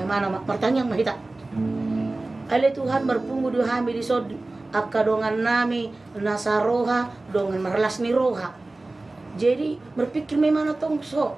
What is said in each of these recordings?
Ini mana pertanyaan mahita. Ale Tuhan berpungu do hami di sod akadongan nami nasaroha dongan marlas ni roha. Jadi berpikir memang tong so.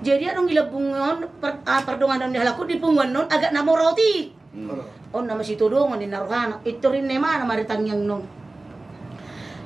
Jadi adong gila bungon perdongan di halaku di punguan non agak namo roti. On nama situ dongon di narohana. Itu rin mana maritang yang non.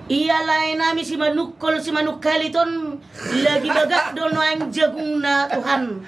Iya lain nami si manukol si manukaliton lagi bagak dono ang jagung na Tuhan.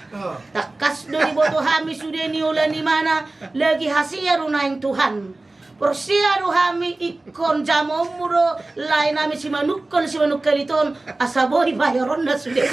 Takas do di boto hami sudah ni ulan di mana lagi hasiaru na ang Tuhan. Porsiaru hami ikon jamom muro lain nami si manukol si manukaliton asaboy bayaron na sudah.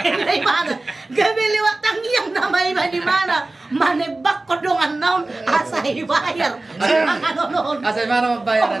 Hindi mana gabi liwat tangyang na may di mana manebak ko dongan naon asay bayar. Asal mana membayaran?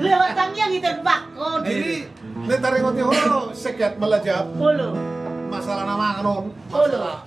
Lewat tangyang itebak ko. Jadi, netaringot niyo ho, sekat malajap, Ulo. masalah nama kanon, masalah.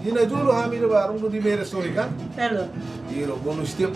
Yun na dulu kami na barong do di beres story kan? Ulo. Iro bonus tiap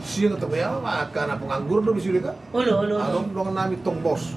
siya nga tabayaw, kana penganggur do bisuli ka? Ulo. Alom dong nami tong bos.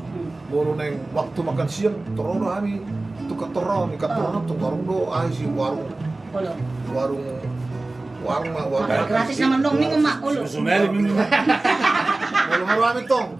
Moro neng waktu makan siang, torono kami tukar toron, ikat toron tong warung do ay si warung Ulo. warung Makan gratis naman dong ning emak. Ulo. Sumeli minum. Moro kami tong,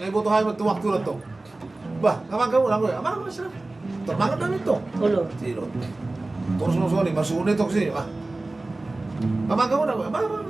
ngay boto kami tu waktu lang tong. Bah, amang kamu lang gue, amang kamu sila. Termangat kami tong. Ulo. Tiro. Terus no ni masuk ni tong sini, ah. Amang kamu lang gue, amang kamu.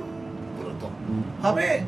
Tong. Habe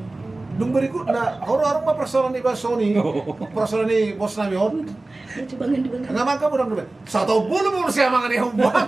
dung berikut na orang mah persoalan ni Sony. Persoalan ni bos nami on. Dibangun. Amang kamu lang gue. Satu bulu mo siya mga ni humbak.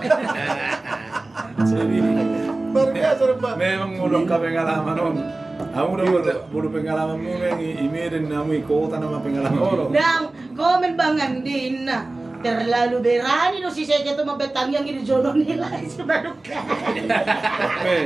Luar biasa Pak. Memang udah pengalaman on. Kamu udah bulu pengalaman mu yang imirin namu kota nama pengalaman. Dang, komen bangan din na. Terlalu berani no si Seke to mabetang yang ini jono nila sebaduk.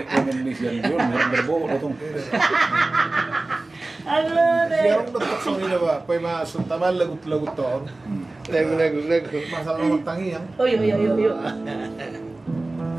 Indonesia yun, meron berbobo tong. Halo deh. Siya rin natakso nila ba? Pay masuntaman lagut-lagut to. Lagu. Masalah ng tangi yang. Oh yo.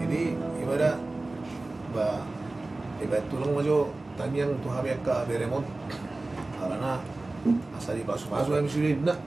Jadi ibadah ba ibadah tulong mo jo tangi yang tu habi ka beremon. Karena asal di pasu-pasu yang sulit na.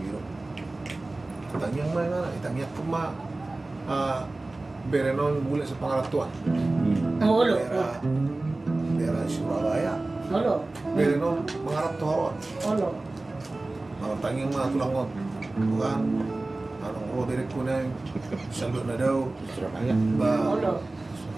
Giro. Tangi yang mana? Tangi yang kuma berenon bulan sa pangaratuan. Ulo. Daerah Surabaya. Ulo. Berenon mengarap toron. Ulo. Mga tanging mga tulangon. Bukan anong Roderick Kunay, salud na daw. Surabaya. Ba, Ulo.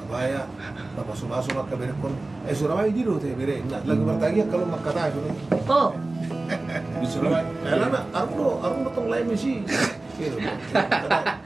Surabaya. Papasumaso mga kabirik kon. Surabaya di doon tayo bire. Lagi bertagi kalau magkatayo. Oh. Di Surabaya. Kailan na, arong na tong lain si.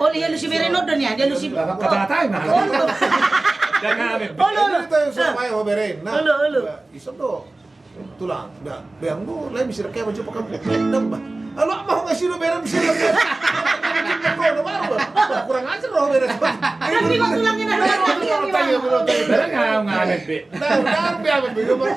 Oh, dia lu si Mereno doon ya. Dia lu si Kata-katay na. Ulo. Jangan. Ulo. Hindi tayo Surabaya o bire. Ulo. Isang do. Tulang. Bayang do, lain si Rakaya baju pakam. Nang ba? Alo, mau nggak sih lo beres sih lo beres? Kurang ajar lo beres. Tapi kok tulangnya dah Bener ngamet be. Nah, biar begitu mah.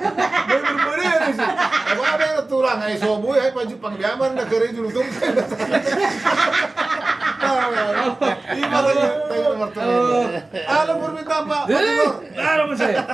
Bener sih. Apa ada yang tulang ay sobo ay paju pangbiaman na kere dulu tuh. Iba lagi tayo martani. Alam permintaan Pak. Ano mo saya?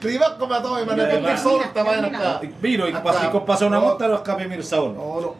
Terima kepada mana penting sorak tamay nak. Biro pasti ko paso na mo talo kami mirsaon. Oh,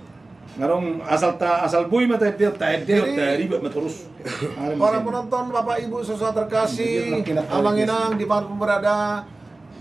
Ngarong asal buy mata dia riba terus. para penonton, Bapak Ibu sesuatu terkasih, abang inang di mana pun berada,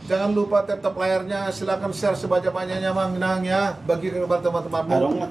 jangan lupa tetap layarnya, silakan share sebanyak-banyaknya Mang Inang ya, bagi kepada teman-temanmu.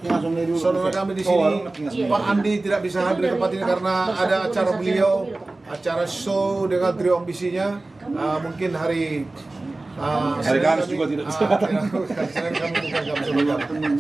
Saudara kami di sini, Pak Andi tidak bisa hadir di tempat ini karena ada acara beliau, acara show dengan trio ambisinya, mungkin hari Hari Kamis juga tidak bisa.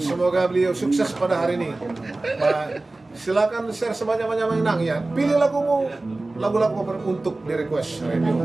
Semoga beliau sukses pada hari ini. Silakan share sebanyak-banyak Mang Inang ya. Pilih lagumu, lagu-lagu untuk di request radio.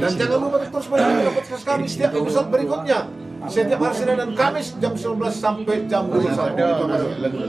Dan jangan lupa terus menonton podcast kami setiap episode berikutnya. Setiap hari Senin dan Kamis jam 19 sampai jam 21.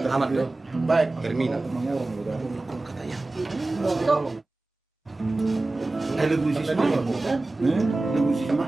Amat deh. Baik. Terminal. Lagu si semua. Lagu si semua.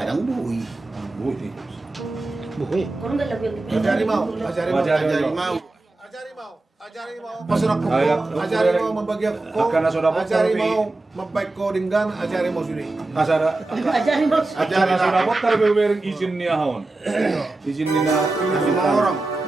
Kadang bui. Bui. Kurang enggak lagi yang Ajari mau. Pasal aku ajari mau membagi aku. Ajari mau membaik kodingan. Ajari mau suri. Asara Ajarin bos. Ajara sudah motor bebereng izin nia haon. Izin nina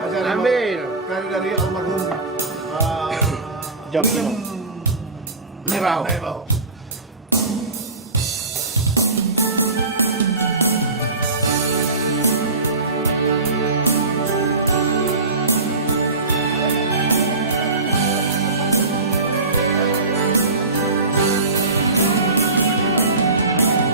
Ajari mau. Dari almarhum. Joki. Nebao.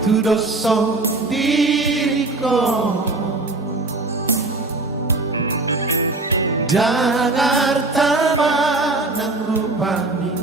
Tudoso diriku dan artama ng rupani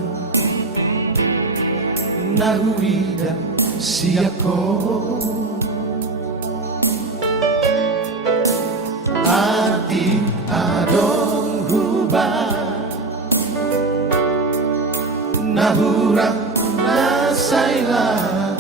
nahuwida siya ko arti adong hubad nahurang nasailan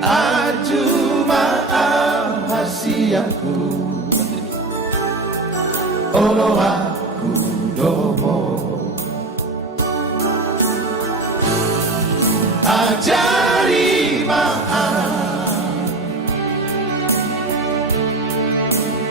Ajuma ahasiaku Olo aku domo Ajari maaf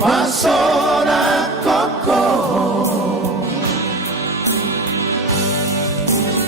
Pasona koko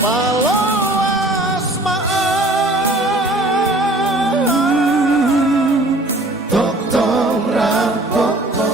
Paloas maaf Totong rapoko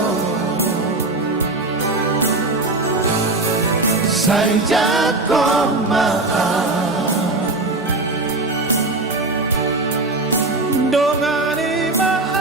Saja kau maaf Dongani maaf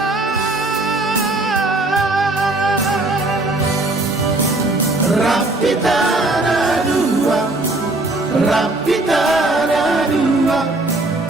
Rapitana dua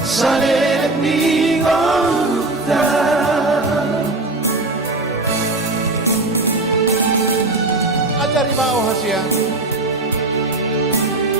Salek ni ngota Ajari mau hasia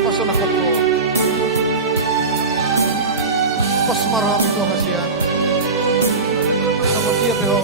Pasona koko Pas marham itu hasia Sama dia peho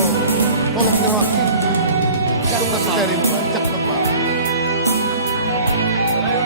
Tolong dirwaki Tunggu sekali Cak lepas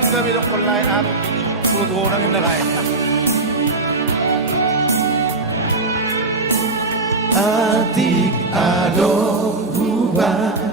Kita bilang perlayan Suruh orang yang lain Atik adong hubad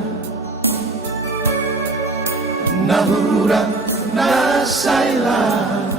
Nahurang nasailan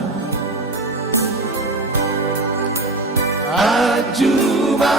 Ajuma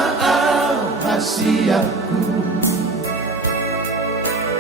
ahasiaku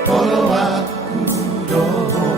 Polo aku doho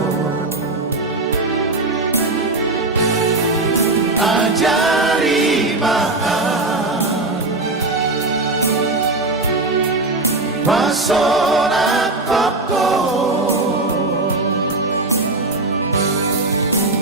Ajari maaf Pasona koko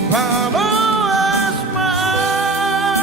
Pamoas maaf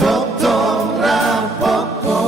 Totong rapoko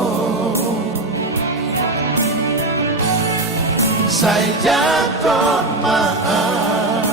Saja kau maaf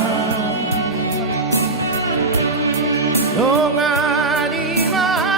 Dongani maaf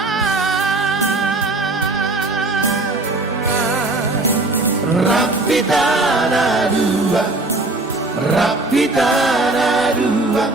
Rapitana dua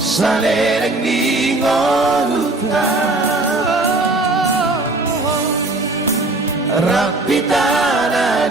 Salereng di ngoluta Rapitana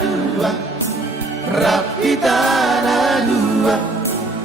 dua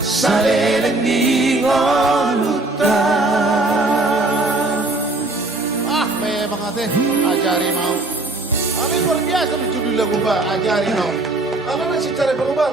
Salereng di ngoluta Memang ate ajari mau Amin luar biasa judul lagu Pak ajari mau Apa nasi cara berubah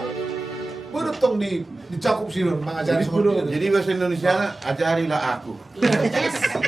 Budut tong dicakup sih mengajari semua. Jadi bahasa Indonesia ajarilah aku.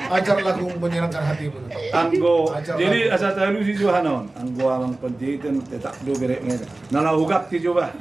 Ajar lagu menyenangkan hatimu. Anggo, jadi asal tahu si Johanon, anggo amang pendidikan tetap do berek ngene. Nana hugap ti coba.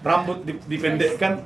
Rambut dipendekkan,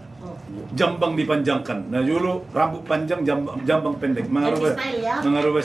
jambang dipanjangkan. Nah dulu rambut panjang, jambang pendek. Mengarubah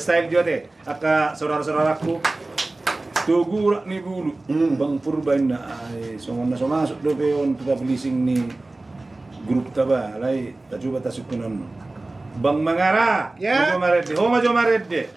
style juga deh. Aka saudara-saudaraku tugu ni bulu, Bang Purbain na ay songon na masuk do peon kita belising ni grup taba, alay ta coba ta sukunan. Bang Mangara, ya. Homa Jomarede.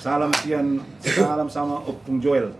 Salam sian, salam sama Opung Joel.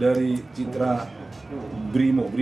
dari Citra Brimo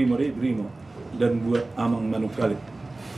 dan buat Amang Manukalit.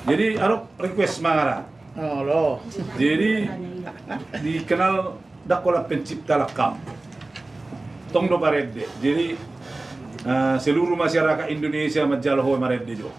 Jadi arok request Mangara. Oh loh. Jadi dikenal dakola pencipta lakam. Tong do paredde. Jadi seluruh masyarakat Indonesia majaloho maredde jo.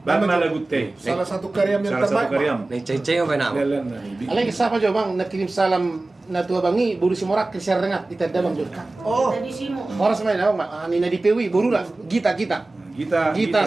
Bangna lagu teh. Salah satu karyam yang Salah satu terbaik. karyam. Nih ceng apa nama? Lelen. Alay siapa jo bang nakirim salam na tua bangi buru si morak kisar rengat itanda bang jo. Oh, Tadi Simo. Orang semai na bang ani na dipewi buru lah kita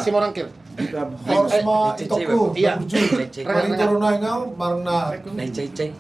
si morang kir. Kita Horsma Itoku. Iya. Ceng. Kali turun na ngau, marna. Nih ceng.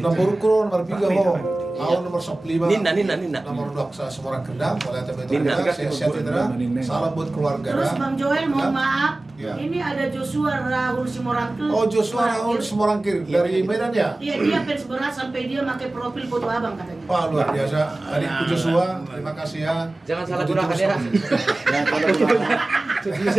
Nomor ukro, nomor 3 ho. Awal nomor 5. Nina. Nomor 2 sa Semorang Kendang, oleh TB Nina. Sehat Citra. Salam buat keluarga. Terus Bang Joel mohon maaf, Ya. ini ada Joshua Rahul Simorangkel. Oh, Joshua Rahul Semorang Kir dari Medan ya? Iya, dia fans berat sampai dia pakai profil foto abang katanya. Wah, luar biasa. Adikku Joshua, terima kasih ya. Jangan salah gunakan ya.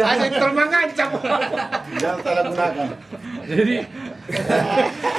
Asik termangancam. jangan salah gunakan. Jadi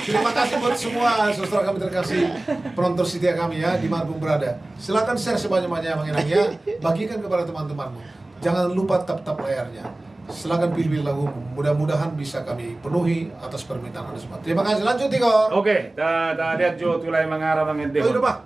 Terima kasih buat semua saudara kami terkasih penonton setia kami ya dimanapun berada. Silakan share sebanyak-banyaknya mengenainya, bagikan kepada teman-temanmu. Jangan lupa tap layarnya. Silakan pilih lagu. Mudah-mudahan bisa kami penuhi atas permintaan Anda semua. Terima kasih. Lanjut Igor. oke, lihat jo tulai mangara mangende. Oh, udah Pak.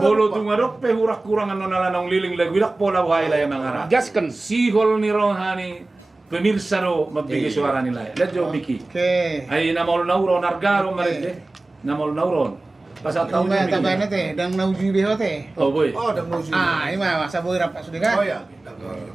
Bolo tungadok pe hurak kurangan nonala nong liling laguidak pola wahai la mangara. Gaskan. Sihol ni rohani pemirsa do magbigay suara nila. Lihat jo Miki. Oke. Ay namol nauron argaro marinde. Namol nauron. Pasat tahu Tama ni. tabana teh dang nauji beho teh. Oh boy. Oh, udah menuju. Ini mah masa boy rapat sudah kan? Oh ya.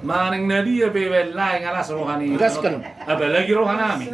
Maneng na dia pe lain ngalas rohani. Gaskan. Apa lagi rohanami.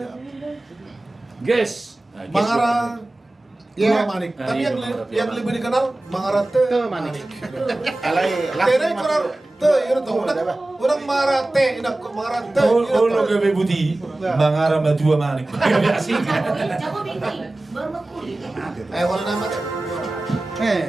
Guys. Mangara Ya. Tua Manik. Ah, Tapi iya, yang Mangara Tua yang Manik. lebih dikenal Mangara Tua Manik. Alay Tene kurang teu ieu tuh. Urang Mangara teh, indak Mangara teh. Oh, lo gawe budi, mangara madua manik. Asik. Jago Binti, baru mau kulit. Wala nama.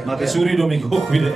Mate suri domingo kuide.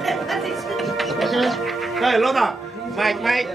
Hey, Lota. Mike.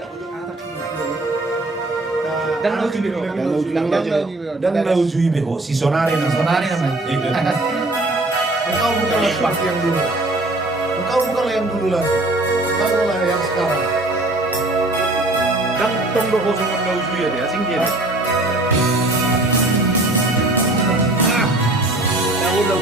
Dan nauji beho. Dan naujui beho, si sonare Sonare namanya. Engkau bukanlah seperti yang dulu. Engkau bukanlah yang dulu lagi. Engkau adalah yang sekarang. Dang tong do hoso mon nauju ya dia sing dia.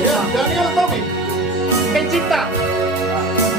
Ya, Daniel Tommy. Pencipta.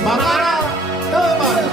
Mangara teman.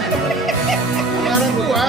Mangara gua.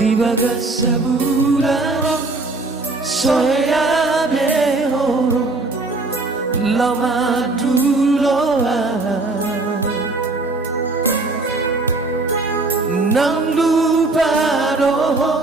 Di bagas sabulan soya behoro lama duloa nang lupa doho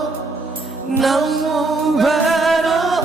nang mubaro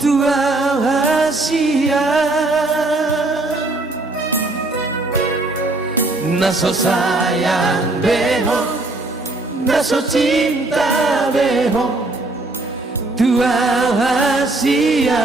tua hasia naso sayang beho naso cinta beho tua hasia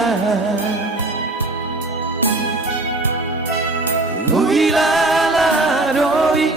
Muhilala doi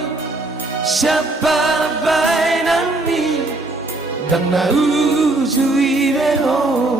siapa bainami dan naujui beho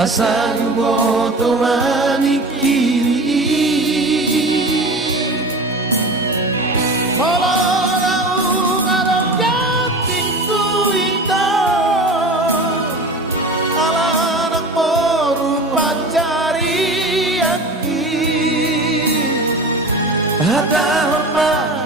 Asal moto maniki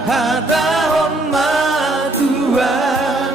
Hadahon ma Tuhan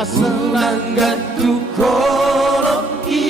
Asunanggan tu kolongki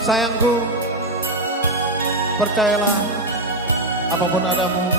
Sayangku, percayalah, apapun adamu,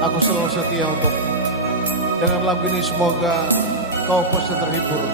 aku selalu setia untuk. Dengan lagu ini semoga kau pasti terhibur.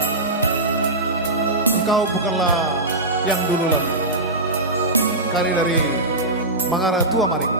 Engkau bukanlah yang dulu lagi. Karya dari Mangara Tua Manik.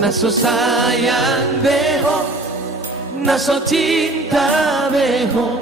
naso sayang beho, naso cinta beho,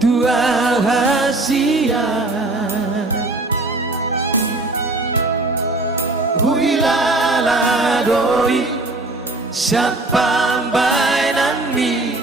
tua rahasia. Huilala doi, siapa bainan mi,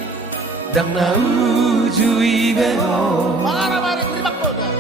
dang na ujui beho. Para mari terima kasih.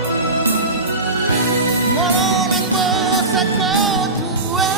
Molonang bosa ko tua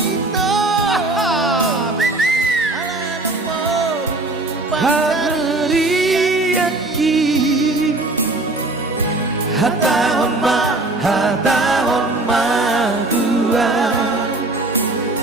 ito. Alam mo, hari aki, hatahon ma tua,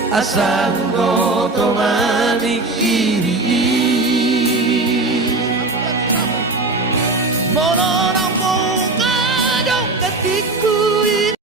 asal mo tomaniki. Molonang bunga dong katiku ini.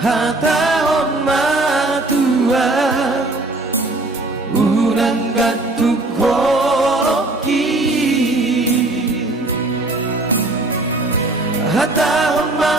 Hatahon ma tua, unang gatuk horoki. Hatahon ma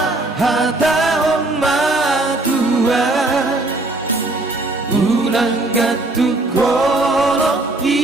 tua, unang gatuk horoki.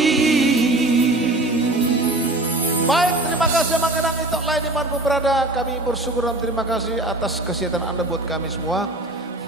Baik, terima kasih mengenang itu lain dimanapun berada. Kami bersyukur dan terima kasih atas kesehatan Anda buat kami semua.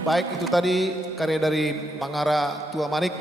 Baik itu tadi karya dari Mangara Tua Manik.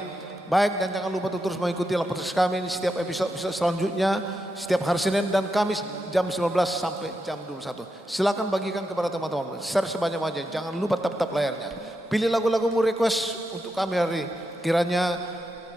Baik, dan jangan lupa terus mengikuti podcast kami di setiap episode selanjutnya, setiap hari Senin dan Kamis jam 19 sampai jam 21. Silakan bagikan kepada teman-teman, share sebanyak-banyaknya. Jangan lupa tap-tap layarnya. Pilih lagu-lagumu request untuk kami hari kiranya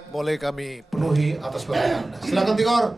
boleh kami penuhi atas perhatian Anda. Silakan Tigor.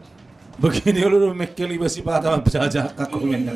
Begini lu mekeli basi patah berjajak aku men.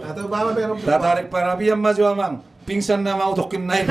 Atau bawa berapa? Tarik parabian maju amang. Pingsan na mau tokin naik.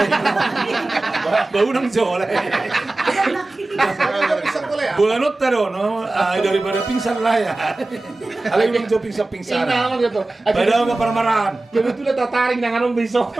Bau nang jole. Bulanot taro no, daripada pingsan lah ya. Alay ulang jo pingsan. Ina gitu. Padahal nggak paramaran. Kebetulan tataring nang anong besok.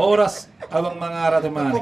Oras abang Mangara teman.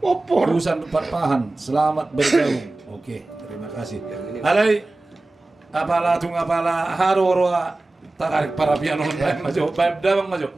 Opor. Urusan pahan. Selamat bergabung. Oke, terima kasih. Alay apala tung apala haroroa tarik parabian on maju. Dabang maju.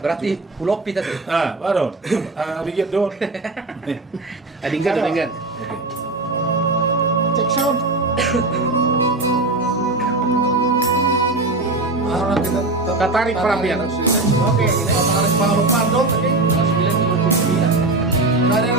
Berarti pulopi tadi. Baron. Bikin don. Adinggan. Cek sound. Tatarik perapian. Oke, tatarik pandol tadi. Dari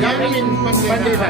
Yamin Pandita.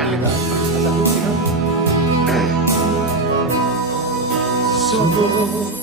Sopo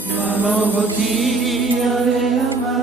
manovoti areama,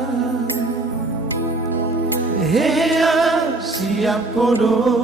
hea siap kodomaki,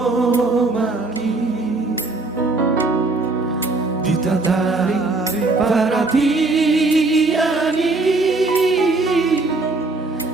ditatarik perhatiani,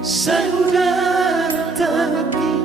saudara taki,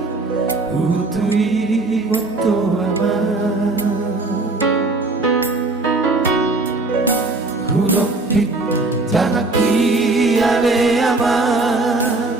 utui moto aman. Kunopit tanaki ale aman,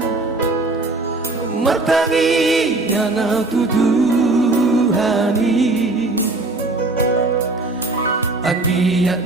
mertangi yang tuduhani,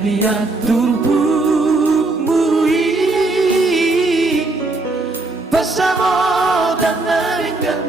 niat turbuk mui, bersama dan naringkan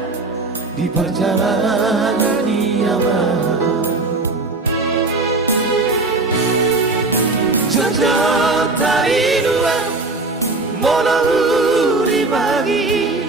di perjalanan aman. Jodoh dari dua monohuri bagi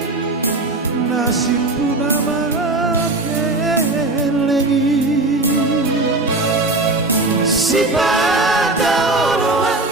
nasib pun amat lagi sifat orang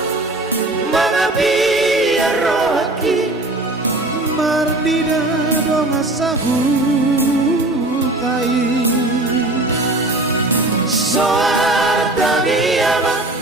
mengapi rohaki mardida dong asahu kai soal tadi amat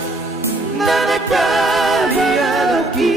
anak kaliaki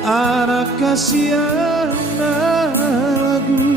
anak kasihan lagu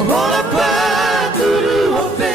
olah paturu hope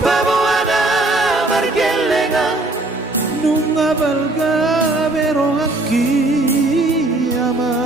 baboana margelenga nunga balga berohaki ama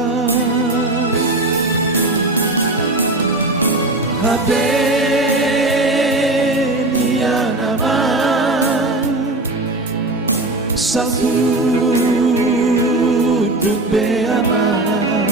aman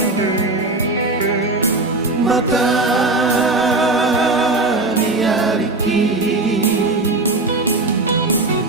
mata niariki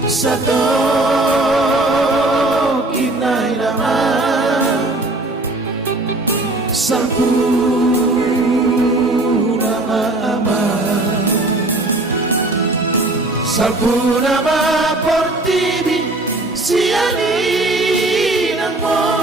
satu kinai naman sampuna aman sampuna portibi siani namo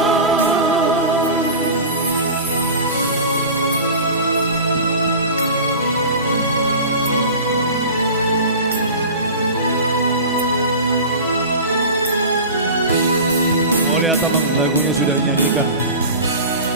Oleh Atamang lagunya sudah dinyanyikan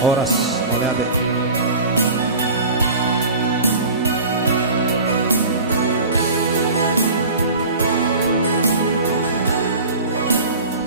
Horas oleh Ade.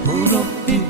Punopin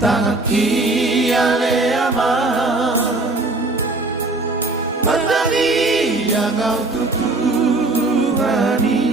tanaki ale aman matani yang kau tutuhani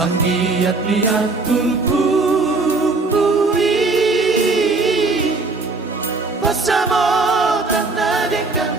anggiat liat tulpui bersama tanda dekat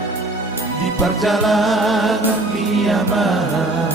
di perjalanan diaman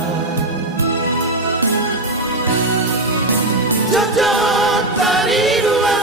jajat tari dua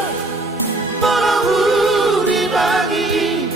menahuri bagi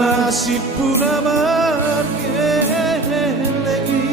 nasib pun aman lagi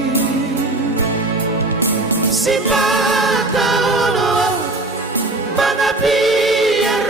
si mata ono manapi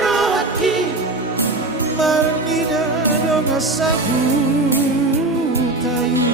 rohaki marnida dong asabu tayu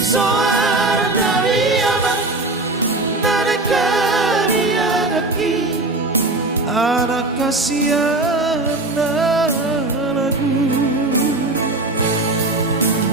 soar dari aman anak kasihan anakku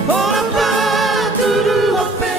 orang batu duope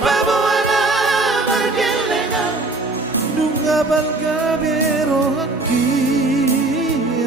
babawana margelenga nunga balgabero haki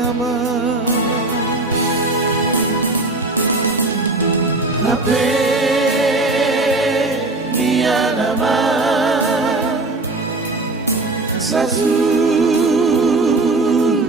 aman hape niya naman Sasul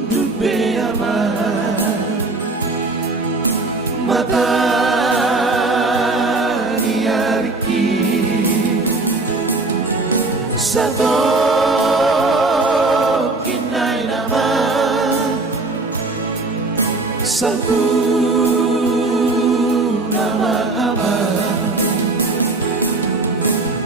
dupe aman mata niariki satu kinai naman saku nama aman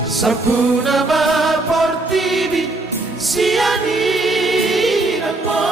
saku nama portibi siani namo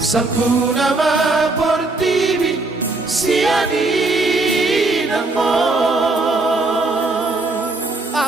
sakuna ma portibi siani namo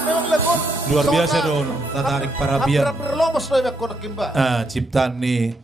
memang lagu Luar biasa dong, tertarik para biar. Berlomos loh mek konak kimba. Ciptaan ni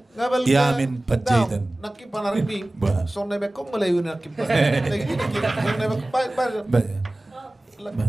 Yamin Panjaitan. Nakimba nariming. Bah. Sonne mek kom malayu nakimba. Lagi sonne mek pa.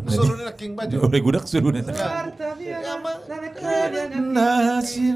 Suruh ni naking baju. Oleh gudak suruh ni. Nasi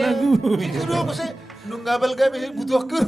lagu. Suruh apa sih? Nunggabal gabi butuh aku.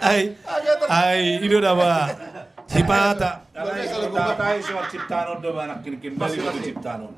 Ay, ini udah apa? Sipata. Kalau tayo soal ciptanon do anak kini balik do ciptanon.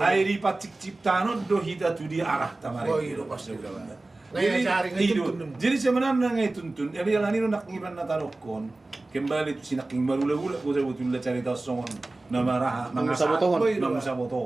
Ay ripat ciptanon do hita tu di arah tamari. Oh iya pasti udah. Jadi sebenarnya ngay tuntun. Jadi yang ini nak ngiban na tarokon. Kembali tu sinaking barula-ula ko sa butul la cerita songon na maraha mangusabotohon.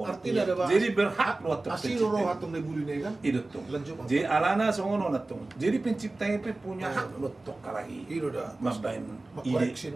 Artinya ada Jadi berhak lo atok. asilo roh atong nebuli na kan? Itu tuh. Jadi alana songon na tuh. Jadi penciptanya pe punya hak lo tok kalahi. Itu dah. Mabain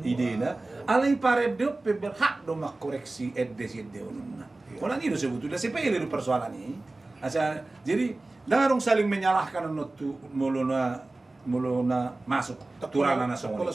ide na. Alay pare do pe berhak do makoreksi edde onuna. Orang itu sebetulnya sepele do persoalan ini. Asa jadi darong saling menyalahkan tu muluna masuk turana na songon.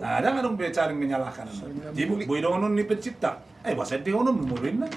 Ada ngadong be saling menyalahkan. Jadi boy donon ni pencipta. Bahasa dia onon mulun na.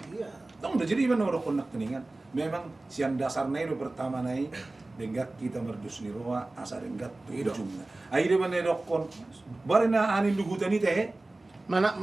Dong jadi mana orang konak keningan. Memang siang dasarnya itu pertama nai denggat kita merdus ni roa asa denggat tu ujungnya. Akhirnya mana dokon barena anin lugutan ni teh. Mana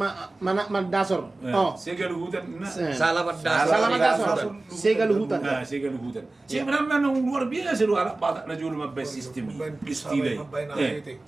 dasar. Oh. Sega lugutan na. Salamat dasar. Sega luhutan. Sega lugutan. Sebenarnya nang luar biasa lu anak batak na jual mabay sistem. Istilay.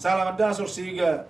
Salamat dasar sega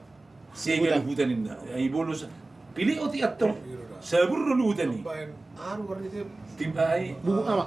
lugutan inna. Ay bonus pilih oti atong sabur dulu tani Bayan aru warna itu tibai Buku apa?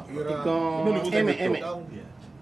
Eme.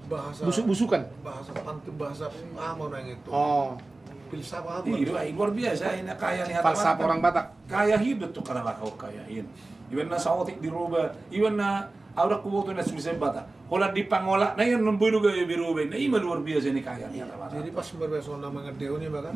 bahasa Busuk-busukan. bahasa pantun bahasa amo nang itu. Oh, Filsafat apa? itu luar biasa ini kaya nih falsafah orang Batak. kaya hidup tuh kata bakau kaya ini iwan na saotik dirubah iwan na awrak kuboto na sumisay bata hola di pangola na yun nambulu kayo birubay na ima luar biasa ini kaya nih kata bata Jadi pas berbeza na mga deho ni maka,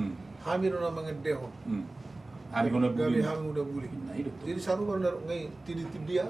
hamil na mga deho. hari ko na Gabi buli hamil udah buli. na hidup tuh Jadi saru baru naruh ngai tidi dia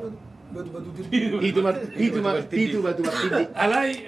batu-batu tidi. Itu batu tindi. alay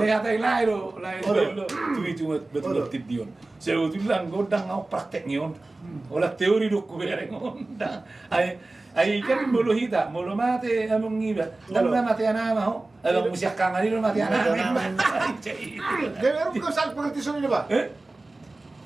lihat ay lairo lo tu betul betul dion saya udah bilang godang ngau praktek ngion olah teori dok kubereng ondang ay kan mulu hita mulu mate among ngiba dan mate anama ho alam musyak kangali lo mate anama Gabi aru ko sal pengertian ini ba?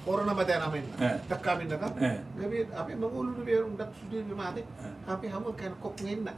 Orang nama teh namin. Eh. Tak kami nak. Eh. Gabi api mangulu ni biar undak sudah mati. Api hamil kan kok ngena.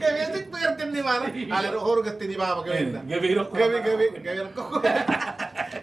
Gabi itu pengertian di mana? Alir orang keti di bawah gabi. Gabi kok.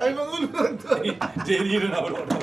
Api mangulu tu. jadi itu na orang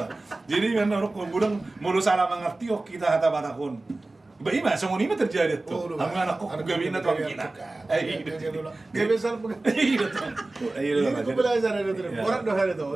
jadi mana orang kurang mulu salah mengerti oh kita kata batakon Bagaimana semua ini terjadi tuh? Ang anak ko gawin na tuwang kita. Ay, Gabi sal pag. Iya tuh. Iya Ini ko belajar itu. Orang dah ada tu.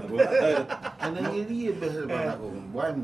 Ano ngiri behel ba ako buwan.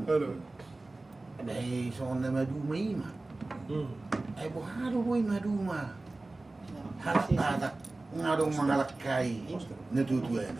Dahil so na maduma ima. Ay buharo boy maduma. Halata ngarong mga lakay natutuan.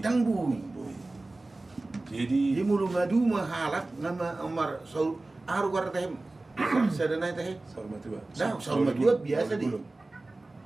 Tangbuy. Jadi Di mulo maduma halak nama Omar Saul arwar teh sadana teh. Dah sama dua biasa di.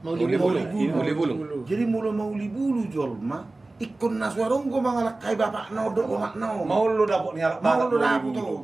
Mauli bulu. Jadi mulo mauli bulu jolma ikon naswarong ko mga lakay bapak no do mak no. mau lu dapok nih anak Mau lu batak dapok dulu. tuh.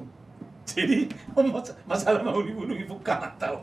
Jadi masalah mau libulu ibu kan tahu.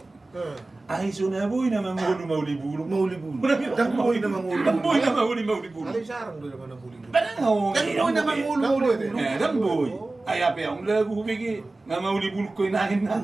Ay suna boy na mangulu mauli bulu. Mauli bulu. Tang boy na manguli. Tang boy na mauli bulu. Ali sarang dulu mana buli. Banang Tang boy na manguli bulu. Tang boy. Ay ape ang lagu bigi na mauli bulu ko inahin na.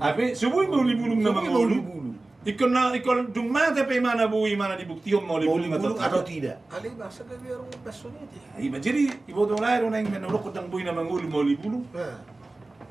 Ape suboy mauli bulu na mangulu. Ikon dumate pe mana bui mana dibuktiyon mauli bulu Bulu atau tidak? Ali bahasa gabi orang personnya dia. Iba jadi ibu tuh lahir orang yang menurut tang boy na mangulu mauli bulu.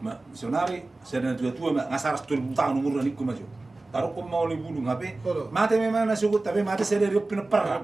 Ma sonari sedang tua ma ngasaras 20 tahun umur niku maju. Taruh ko mauli bulu ngape? Mate memang na sugut tapi mate sedang pinaparra.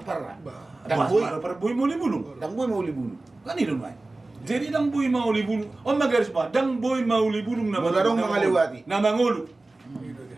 Tang boy. Para boy mauli bulu. Tang boy mauli bulu. Kan itu mai. Jadi dang boy mauli bulu. On magaris ba? Dang boy mauli bulu na Malarong mangalewati. Na mangulu.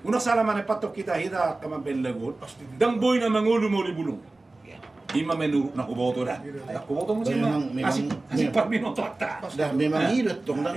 Una sala mana patok kita hita kama belagon. Dang boy na mangulu mauli bulu. Ima menu na kuboto dah. Na kuboto mo siya. Asik par minuto ata. Dah memang hidup tong tang.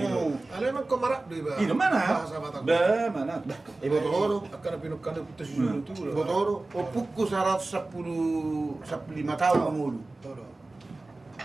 Ali memang komarak di ba. Ino mana? Bahasa Batak. Ba mana? Ibu toro. Akan pinukkan itu julu tu. Ibu toro. Opukku 115 tahun mangulu.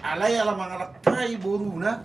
Alay ala mga lakay buru na.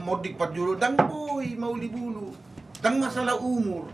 Modik patjulo dang boy mauli bulu. Dang masalah umur.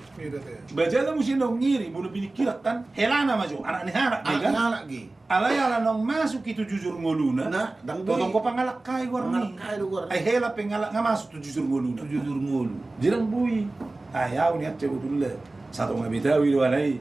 Bajala mo siya nung ngiri, mula binikirak tan, helana majo, anak ni harak di kan? Anak lagi. Alay ala nung masuk itu jujur ngoluna, Na dang boy. totong ko pangalakay warni. Pangalakay lugar. Ay hela pengalak nga masuk itu jujur ngoluna. Jujur ngulu. Jirang buy. Ayaw ni at cebutullah. Satu nga bitawi lo alay.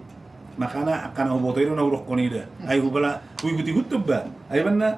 Makana akan ako botoy na urok ko nila. Ay ko pala, huy guti-gutub ba? Ay man na,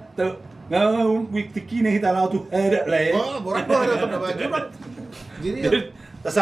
nga wikti na hitalaw to hera lay. Oh, borak ada pada baju. Jadi Sa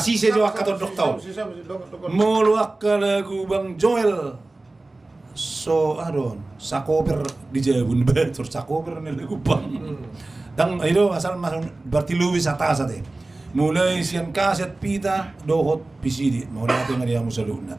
sise jo akaton doktor. Molo akala gubang Joel. So aron sa cover di Jabun betul sa cover ni gubang. Dang ito asal masuk berarti Luis atas ate. Mulai sian kaset pita dohot PCD. Mau natin nga mo sa luna.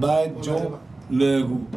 Bayad jo lagu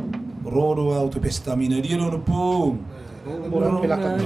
rodo autopestamina di no po. Orang pilakan.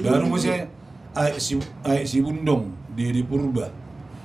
Darong mo siya ay si Bundong di Purba.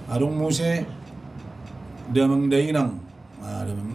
Arong mo siya damang dainang.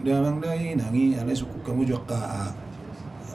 Damang dainang alay suku kamu juga ka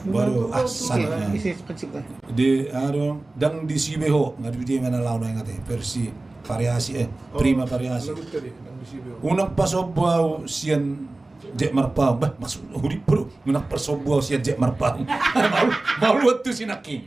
baru asal. Isi prinsip lah. Di arong dang di Sibeho ngadudi mana law na ngate versi variasi prima variasi. Unang pasobaw siyan Jack Marpang, bah maksud urip bro, unak pasobwaw siya Jack Marpang. Maluwat tu si Naki.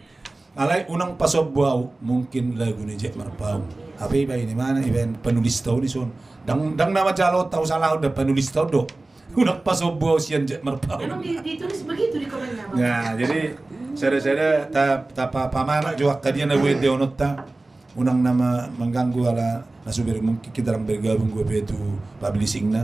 Alay unang pasobwaw mungkin lagu ni Jack Marpang. Tapi ba ini mana event penulis tahu di son. Dang nama jalot tahu salah udah penulis tahu do. Unak pasobwaw siya Jack Marpang. Emang ditulis begitu di komennya, Bang? Nah, jadi Sere-sere ta pamana juga kadian na wede onotta unang nama mengganggu ala nasubir mungkin kita bergabung gue betu publishing na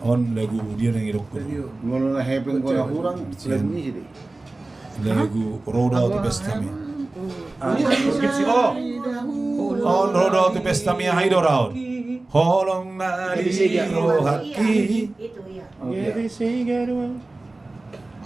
on lagu dia yang irok Ngono na hepeng ko na kurang lagu ni sih. lagu Roda to Pestamia Gipsy oh. on Roda to Pestamia haido raon holong na di rohaki Itu ya.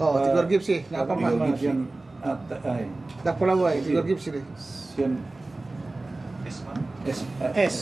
Oh, Tigor Gips sih, nggak apa-apa. Tak pula gue, Tigor Gips sih. S.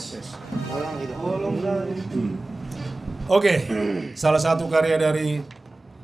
Oke, salah satu karya dari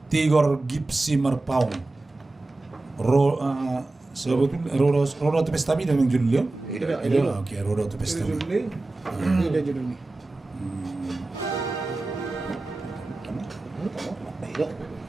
Tigor Gipsy Marpaung. Sebetulnya Roda to Pestamia dengan judulnya? Iya. Oke, Roda to Pestamia. Ini ada judulnya.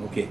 Oke.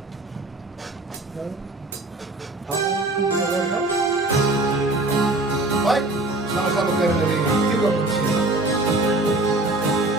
Baik, salah satu karya dari Tigor Gipsy.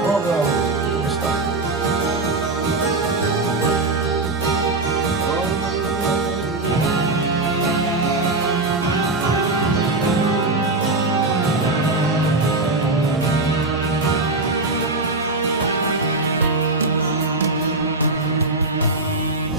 Roda Pesta.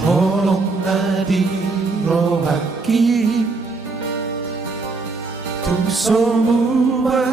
Holong na di rohaki tu somo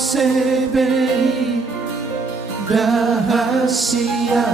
sebei rahasia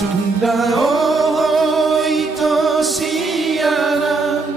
tunda ito siana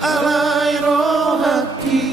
alai rohaki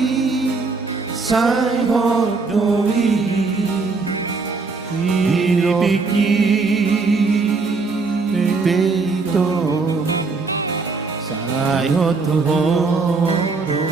sai hodoi Peito sayo tuhoro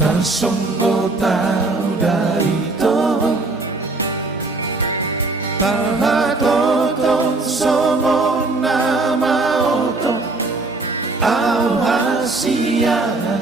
tarsonggo tau daito tahatoto somo nama oto au hasia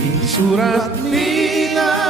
di surat minamadok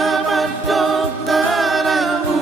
naramu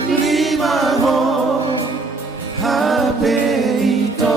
lima ho HP itu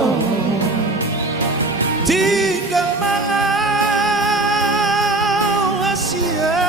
tinggal mau hasia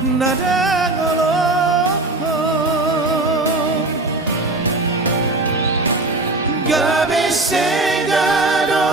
nada ngolong gabe segado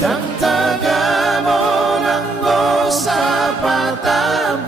dan tagamo ng sapatam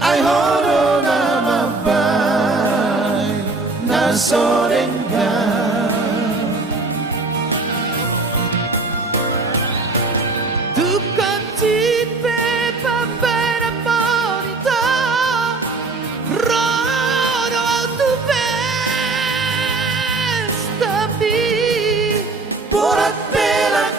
ay horo na mabay na sorenga tukang tipe papera monito rodo tu pestapi porat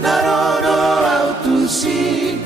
Narono autusi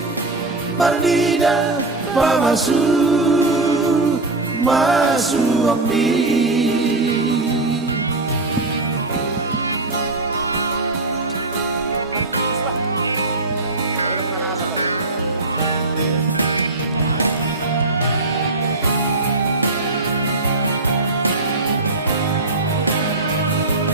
Marlida pamasu Masu ambi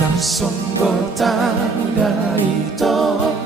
Tarsonggo tanda ito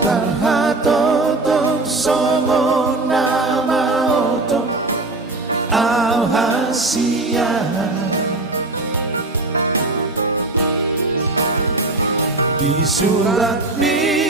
Tarhatoto somo nama oto au hasia di surat minamadok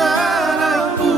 naramu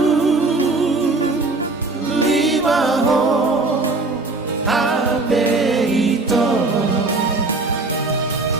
lima ho HP itu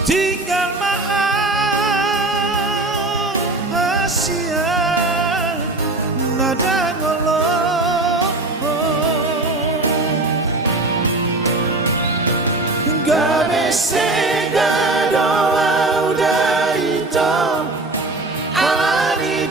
tinggal mahal hasia nada ngolong gabe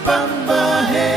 pambaherami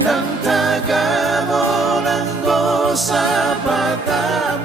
Nang tagamo ng gosa patam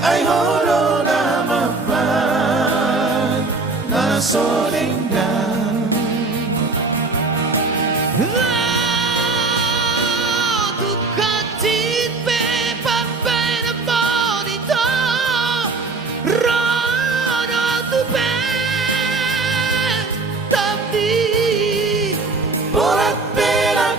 Ay holo na mapan Na solenggan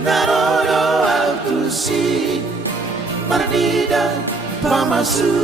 Narono autusi Mardida pamasu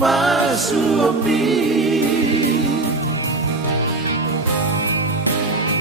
Masumi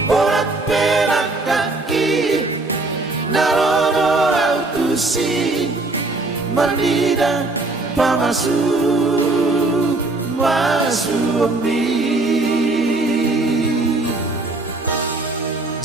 Borat perak kaki Narono autusi Mardida pamasu Masumi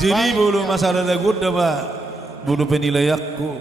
Jadi bulu masalah lagu dah bulu penilaianku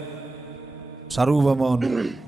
saruba mon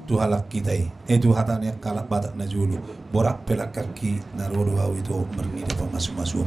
tu halak kita itu hatanya kalak batak na julu borak pelak kaki narodo au itu merni de masuk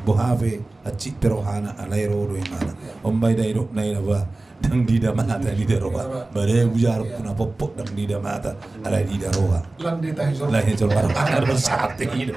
bohave acik perohana alai rodo emana ombai dai rok nai ba dang di mata di roha bare bujar puna popok dang di mata alai di roha Lang di tayo. lah itu barang ada sate itu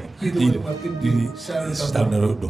di setahun rodo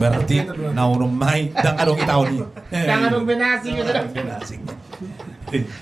berarti naon mai dang adong tahun ini Jangan dong benasi gitu dong. asing.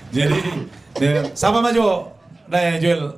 Jadi sama maju Nah, Joel,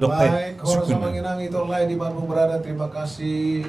dokter. Baik, Horas Manginang itu online di Bandung berada. Terima kasih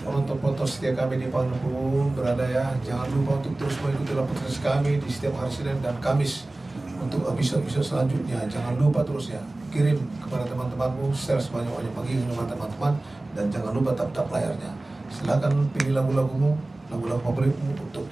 penonton-penonton setia kami di Bandung berada ya. Jangan lupa untuk terus mengikuti podcast kami di setiap hari Senin dan Kamis untuk episode-episode selanjutnya. Jangan lupa terus ya kirim kepada teman-temanmu, share sebanyak-banyak bagi teman-teman, dan jangan lupa tap layarnya. Silakan pilih lagu-lagumu, lagu-lagu favoritmu untuk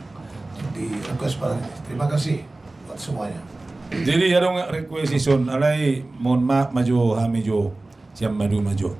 di request pada. Terima kasih buat semuanya. Jadi ada requisition alai mohon maaf maju hami jo siam madu maju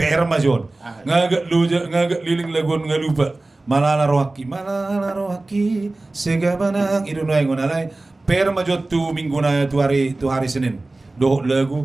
PR maju ngagak liling lagun ngalupa malala rohaki segabanang itu noy ngon alai PR maju tu minggu na tu hari Senin doh lagu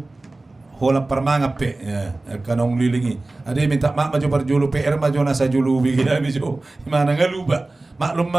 hola permangap pe ya kanong lilingi ada minta maaf maju parjulu PR maju nasa julu bikin maju mana ngalupa maklum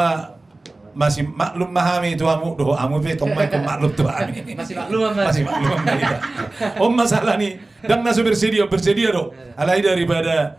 masih maklum mahami itu amu doh amu be tong mai maklum tu ami Masih maklum kita. Om masalah nih dan nasu bersedia doh alai daripada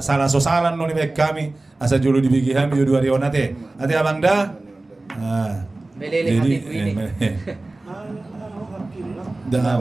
salah sosalan noni mek kami asa julu dibigi kami ju 2 hari onate ate abang dah Meleleh hati ini. dah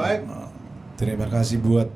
terima kasih buat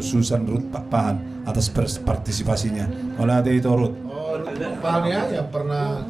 Susan Ruth Pak Pahan atas partisipasinya olah ate itu Ruth Pahan ya pernah.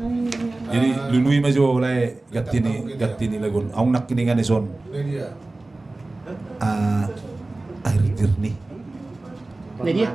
Jadi lunui maju oleh gatini lagun. Aung nak kini kan ison. Media. Air jernih. Media.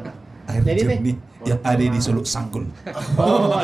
Air jernih yang ada di Suluk Sanggul. Oh,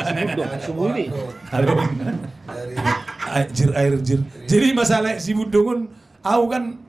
sumur ini. Air jir. Jadi masalah si budongon, aku kan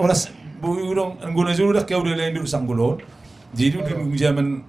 olas budong angguna julu dah kau udah lain dulu Sanggulon. Jadi dulu zaman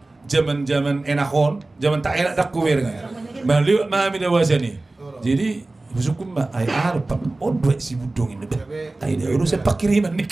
enakon, zaman tak enak dak kuwer kan. Baliw mami dawasa ni. Jadi husukum ba ay arpa odwe si budong ini. Ay dia urus pakiriman ni.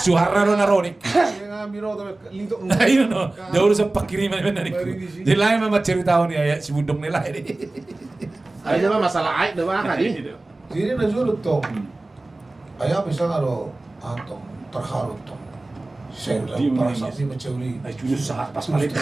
Suara na ronik. Ayo no. Dia urus pakiriman ni. Di lain mama cerita ni ay si budong nila ini. Ada mah masalah aib dah mah tadi. Jadi najuluk toh. Ayah bisa kalau atong terharu toh. Saya para saksi mencuri. Ay jujur saat pas balik.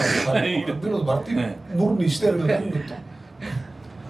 Itu berarti murni steril gitu.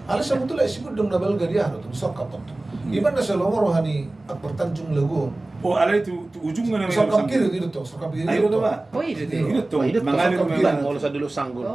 Alas sebetulnya si budong nabal gadiah tuh sokap tuh. Iban nasa lomor rohani akbar tanjung lagu. Oh ala itu ujung mana Sokap kiri itu tuh, sokap kiri. Ayo tuh pak. Oh itu Itu Hidup mengalir kalau saya dulu sanggul.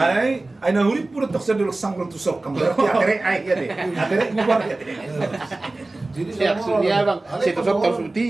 Ay nahuli puro tok sa dulok sanggol tusok kam. Atere ay ya deh. Atere ngubar ya. Jadi Ya maksudnya bang, situ sok tahu suti.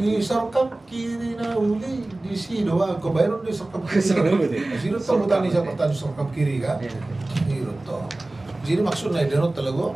di sokap kiri na uli di sini doang. Kebayang di sokap kiri. Di sini tuh bukan di sokap kiri kan. Itu tuh. Jadi maksudnya dia not talaga.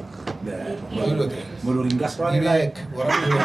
Itu deh. Mulu ringgas ro ni Naik, orang dulu.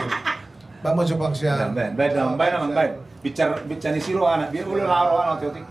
Bang mau coba siya. Baik naman baik. Bicara ni siro anak biar ulo laro anak teotik.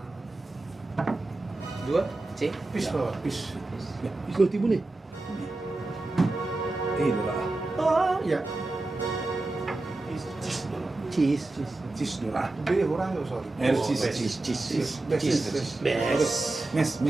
2 C. Pis bawah, pis. Ikut tibu nih. Dua. Oh ya. Cheese. Cheese dura. B orang tuh sorry. Cheese. Best. Mes.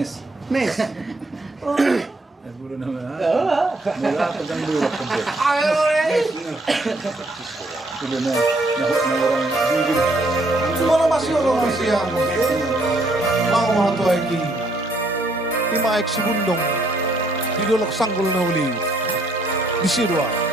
Mes. Bulu nama. Mula pegang dulu waktu. Ayo Sudah na orang gigi. Kalau masih orang yang mau orang tua iki. Lima ek Bundong di dolok sanggul nauli di Sirwa.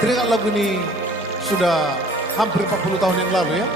Teringat lagu ini sudah hampir 40 tahun yang lalu ya.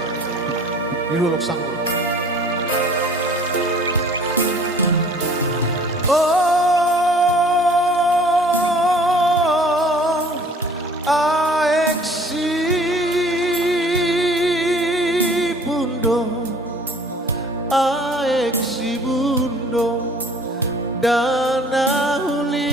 Di dolok sanggul. Oh, aek si Bundong, aek si Bundong danahuli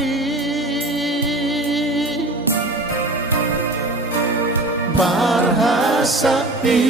marhasapi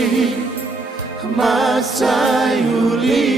masayuli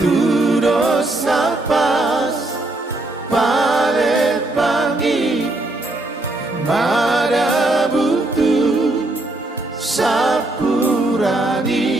tudos napas palet bangi mada butuh sapurani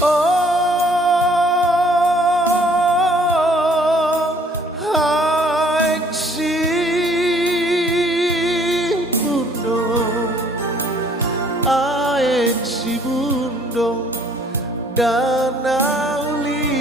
oh hai si Bundong aek si Bundong danauli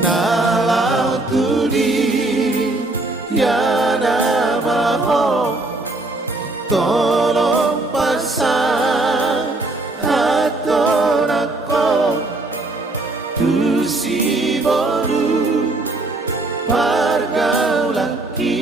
nalau tudi ya namaho tolong pasang hatonako tu si boru pargaulaki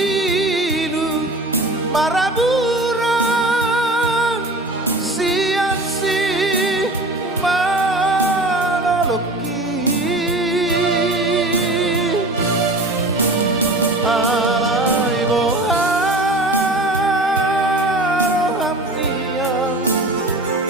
hidup maraburan sia-si maloloki alai boharo hamnia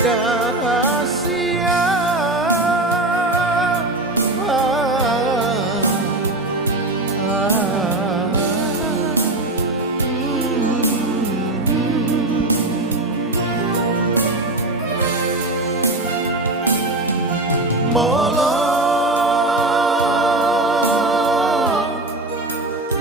dahasia Molo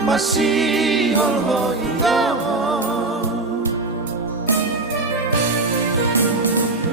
masih hol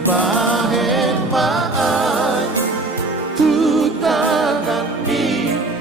bahen maan tu tangan di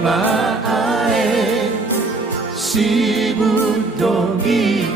maae si Bundongi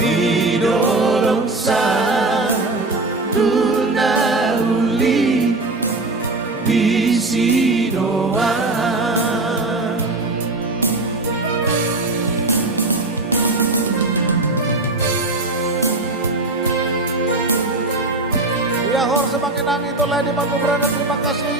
didorong dunauli di sidoa ya hor semanginan itulah di Batu Berada. Terima kasih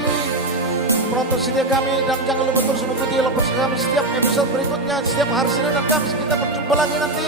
penonton setia kami dan jangan lupa terus mengikuti episode kami setiap episode berikutnya setiap hari Senin dan Kamis. Kita berjumpa lagi nanti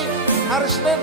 hari Senin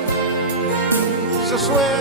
sesuai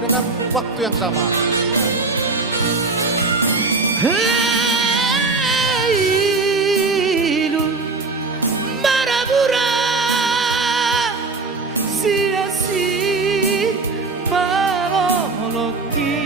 dengan waktu yang sama. Hidup marabura sia-si maloloki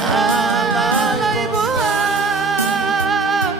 alai boham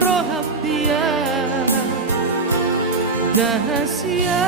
roham dia dahasia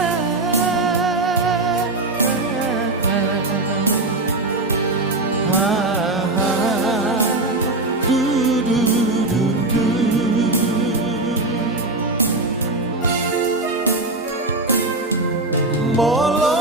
Molo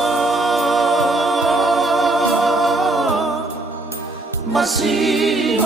masih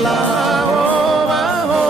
lao maho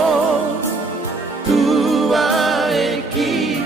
tua eki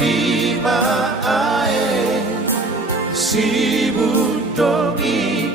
ima ae si Bundongi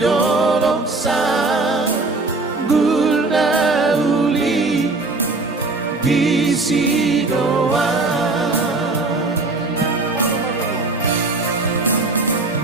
dolong sanggulna uli di Sidoa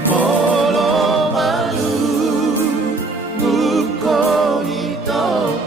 molo malu nguko hito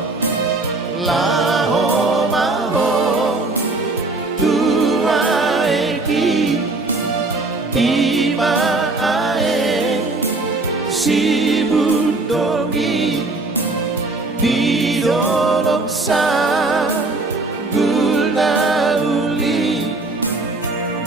laho maho tua eki ima ae si bundogi di dolong sanggulna uli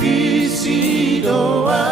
di Sidoa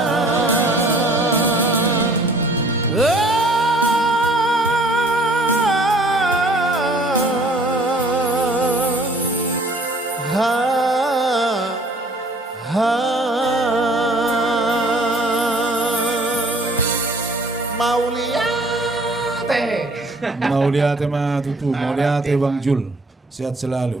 Mauliate matutu, mauliate Bang Jul. Sehat selalu.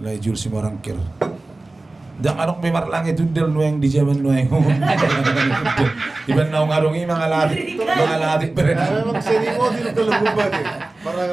Alay Jul si Marangkir. Dang anok may marlang itu del nueng di zaman nueng. Iban naong arungi mga lati beren. Memang seni mo din talaga ba din. Marang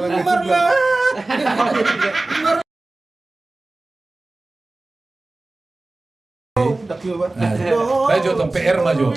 Bajo tong PR majon.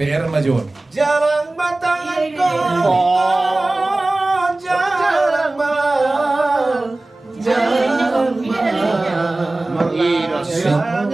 PR majon. Jarang batangan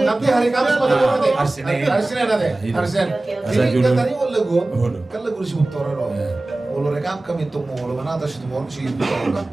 Nanti hari Kamis pada nanti. Hari Senin nanti. Hari Senin. Jadi kan tadi mau lagu, kan lagu si Buntora loh. Kalau rekam kami tunggu, kalau mana atas itu mau si Buntora kan.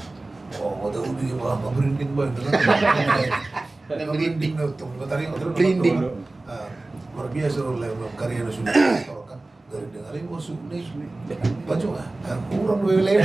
Oh, udah malah merinding banget. Merinding tuh. Tadi merinding. Luar biasa loh, karya sudah kan. Dari dengarin masuk nih, baju nggak? Kurang lebih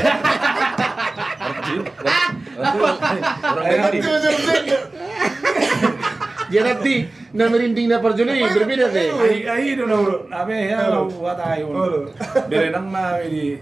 Dia nanti na merinding na perjuni berbeda deh. Ai do no abe ya buat ayo. Berenang ma di.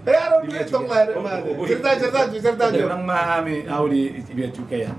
cerita. Berenang ma ami au di biar cukai ya.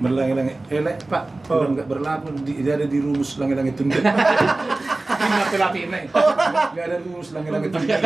Berlangi-langi elek Pak, udah enggak berlaku ada di rumus langi-langi tunda. Ini laki-laki ini. Enggak ada rumus langi-langi tunda.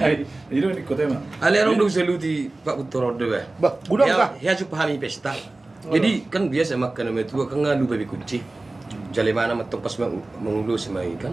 Jadi ini kota mah. Ale orang dong seluti Pak Utoro dewe. Bah, gudang kah? Ya cukup pahami pesta. Jadi kan biasa makan nama tua kan ngalu babi kunci. Jale mana matong pas mengulu semai kan.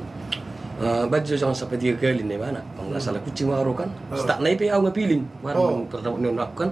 Baju jangan sampai 3 kali nih mana. Enggak salah kucing waro kan. Stak naik pe au ngapiling. Warung pertama ni kan.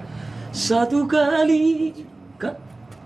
1 kali kan.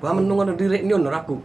Paman nungan direk ni aku.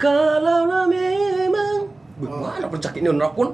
Kalau lah memang mana percakit ni aku.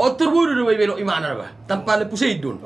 Otor bodoh dua belok imana bah. Tanpa le Poseidon.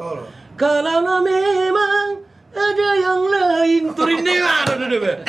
Kalau lah memang ada yang lain turin ni mana deh.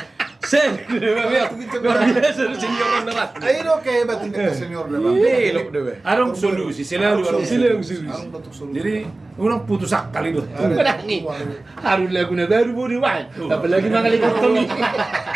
Sen, biasa senior nerak. Ayo kayak batin ke senior dah. Belok deh. Arong solusi, selalu arong solusi. Jadi orang putus akal itu. Nih, harus lagu na baru budi wan. Apalagi mga likod ni.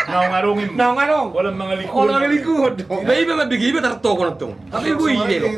Naungarongin. Naungarong. Walang mga likod. Kalau mga likod. Bayi memang begini terto ko nantong. Tapi gue belok.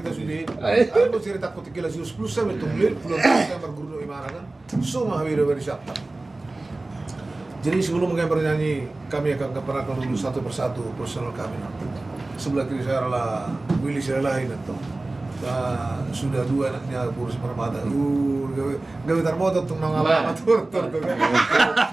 Kita sudah. Aku cerita aku 13 plus sampai tunggu pulau kita berguru imana kan. Semua hampir bersiap. Jadi sebelum kami bernyanyi, kami akan keperkenalkan dulu satu persatu personal kami. Sebelah kiri saya adalah Willy Sirelain itu. Sudah 2 anaknya kurus permata. Gawe termoto tuh mengalami tur.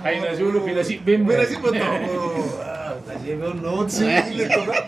Ay na dulu pinasip bim. Pinasip betul. Kasih notes sih itu kan.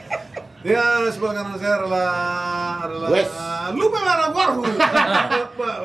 Ya sebelah kanan saya adalah lupa mana baru.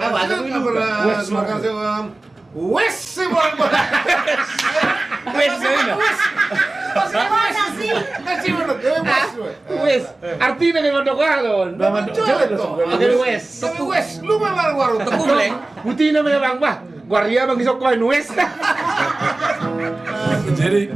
Apa sebelah kanan saya Wes sih orang Wes, artinya memang dokalon. Wes. Wes, lu memang waru. Tekumleng. Butina memang bah. Guardia bang isok koin Wes. Jadi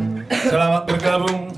selamat bergabung,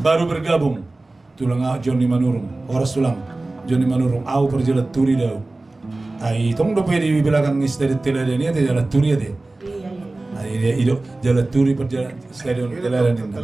baru bergabung. Tulang Johnny Manurung, Horas tulang Johnny Manurung. Au perjelat turi dah. Ai tong do pwede di belakang stadion Teladan ini ada jalan turi ada. Iya. Ai dia jalan turi perjalanan stadion Teladan ini.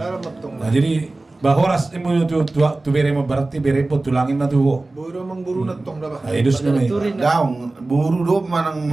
Nah jadi Bahoras imu tu bere mo berarti bere po tulangin na tu. Buru mengburu netong dah bah. Ay dus na may. Daung buru do manang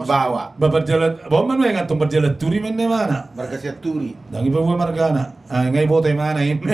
bawa. Baberjalan, bawa mana yang ngatung berjalan turi mana mana? Berkasih turi. Dangi bawa margana. Ngai bote mana ini?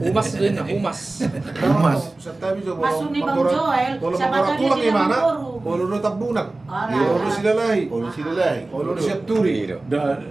Humas din na, humas. Humas. Sa tabi jo bolo. Masuk ni Bang Joel, Bolo siapa mangkora tahu tulang dia gimana? bilang Bolo do tabunan. Alright. Bolo sila lahi. Olu silai. Bolo do siap turi.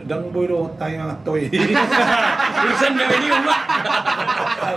Dang boy do tayo mga toy. Urusan na ini umat.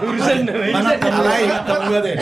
Urusan na ini. Mana kamulay? Kamulay din.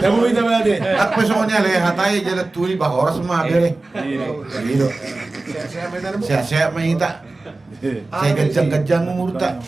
Kamulay na mga din. At pesonya le hatay jalan turi bahoras mah bere. Gitu. Siap-siap mahita. Saya kejang-kejang murta.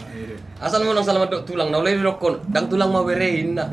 Asal mo nang salamat dok tulang, na ulay rokon, dang tulang mawerehin na.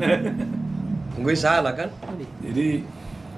Gue salah kan? Jadi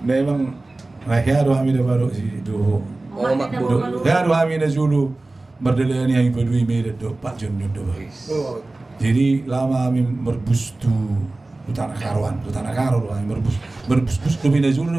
memang kaya kami dah baru si do. Oh mak bodoh. Kaya kami dah dulu berdalani yang peduli mereka do Pak John do. Oh. Jadi lama kami merbus tu tanah karo kami merbus tu bina dulu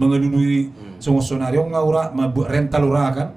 mengelului semua sonario ngaura rental ura kan.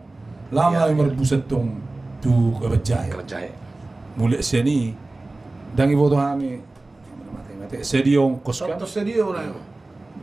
Lama kami merbus tong tu kebajai. Mulai sini dangi foto kami mati sediong kos kan. Santos sedio na yo.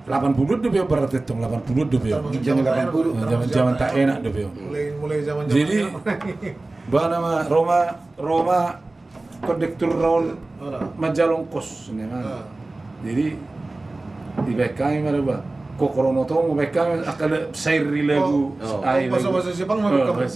80 deh berarti tong 80 deh. Zaman 80. Zaman tak enak deh. Mulai zaman. Jadi bahan nama Roma kondektur raun majalong kos ni mana. Jadi di bekai mana ba? Kokorono to mo bekai akala sairi lagu ai Bahasa Jepang mah bukan.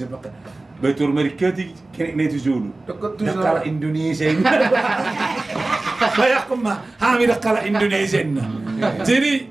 Betul mereka di kini netu julu. Dekat tu Kala Indonesia ini. Kayak kemah, kami dah kalah Indonesia ini. Jadi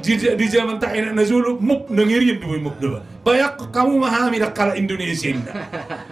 di zaman tak enak na Zulu, mup nengirin dua mup dua. Banyak kamu memahami dah kalah Indonesia ini.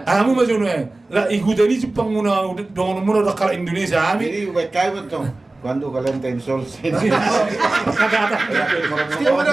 Kamu macam mana? Lah ikutani Jepang muna dengan dah kalah Indonesia. Kami Jadi wekai betul. Cuando kalian sol Setiap ada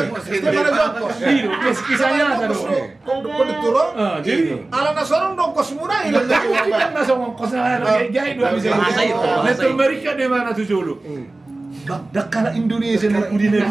jongkos. Itu kisahnya ada dong. Kondektur. Jadi Ala nasorong dong kos muna ini. kita nak songong kosan gaya dua bisa. Letter mereka di mana tu Zulu? Dah kalah Indonesia nak udine.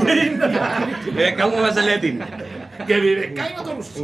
Kamu masa liatin. Gabi kayak terus.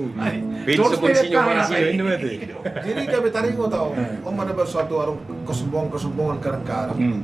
Pintu kunci masih ini mati. Jadi kami tarik mo tau. Om mana suatu arung kesombongan kadang-kadang.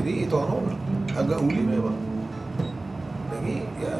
Jadi itu agak uli memang. Lagi ya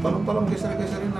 tolong geserin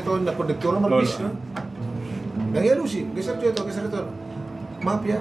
itu nak kondektur mal bis. Yang ya Lucy, geser itu. Maaf ya,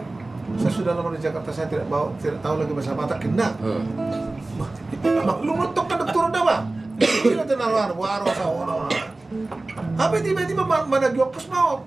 saya sudah lama di Jakarta, saya tidak tahu lagi bahasa Batak kena. Maklum untuk kondektur dah bah. Sila tenaruan, waro sawana. Apa tiba-tiba mana giokos mau?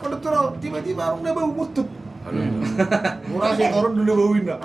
Kondektur tiba-tiba arung na bau mutut. Murah sih turun dulu bauin dah.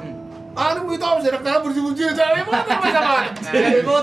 Ano mo ito ako sila kaya bersih-bersih saya mana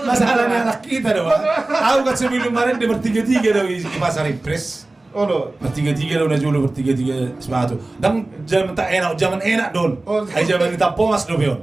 Masalahnya anak kita dah. Aku kan sebelum kemarin dia bertiga-tiga dah di pasar Impres. Oh no. Bertiga-tiga dah Julu bertiga-tiga sepatu. Dan zaman tak enak, zaman enak don. Ay zaman kita pomas do beon.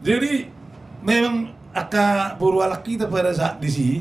Jadi memang aka buru alak kita pada saat di sini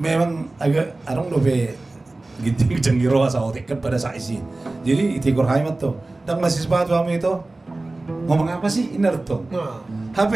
memang agak arong do be ginting cenggiro sa otik kan pada saat isi. Jadi itikor haimat to. Dan masih sepatu kami itu ngomong apa sih ini tuh? HP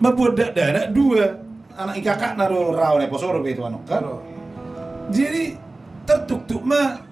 mabuat dak dua anak kakak naruh raw nih posoro itu anu kan. Jadi tertuk mah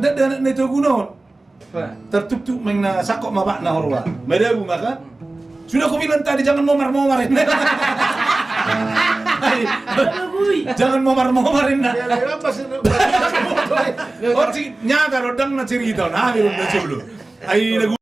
dak anak itu gunon. Tertuk mengna sakok mabak na horwa. Madagu makan. Sudah aku bilang tadi jangan momar-momarin. Jangan momar-momarin na. Oh nyata rodang na cerita na bilang na dulu. Ay lagu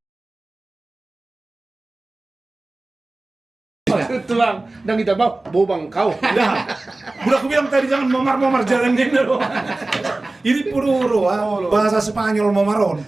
Tulang, dan kita bawa bobang kau. Dah. Udah aku bilang tadi jangan momar-momar jalan ini loh. Ini puro bahasa Spanyol momaron.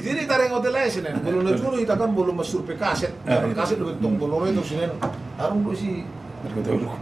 Jadi taring hotel lain sini. Belum dulu kita kan belum masuk pe kaset. Kaset lebih tong bolong itu sini. Arung tu si.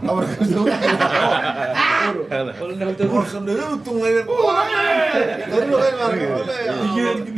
Awak tu. Oh sendiri untung lagi. Tadi kan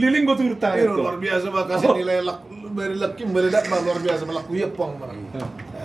Liling gua turut tahu. luar biasa bah kaset nilai lak beri lakim beri dak luar biasa melaku ya pong marah.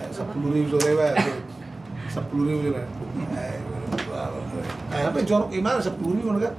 10.000 sore bah. 10.000 sore. Apa jorok iman 10.000 kan?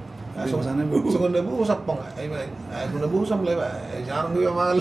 Suasana Sungon Debu usap pong. Sungon Debu usap lewat. Jarang dia mahal.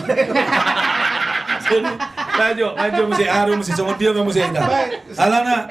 Lanjut mesti arum mesti sama dia mesti enggak. Alana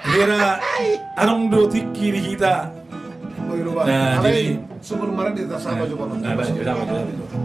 kira arung do tikki di kita Boyruba. Nah, jadi sebelum kemarin di sama juga. Nah, sama.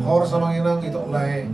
Horor sama inang itu mulai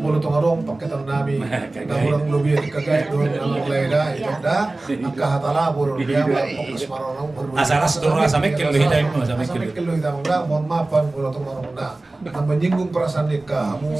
bulu tungarong paketan nami. Dah orang lebih kagak doon ang leda itu dah. Angka hatala buru dia fokus marong baru. Asaras dorong sampai kilo hitai mo sampai Sampai kilo. kilo hitam dah. Mohon maafan bulu tungarong dah. Yang menyinggung perasaan kamu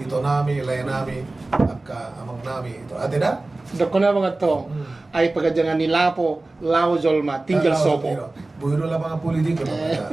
itu nami, lay nami, angka amang nami itu. Ada dah? Dako na mga to, ay pagkajangan ni Lapo, Lao Jolma, tinggal sopo. Buyuro lah mga politik ya.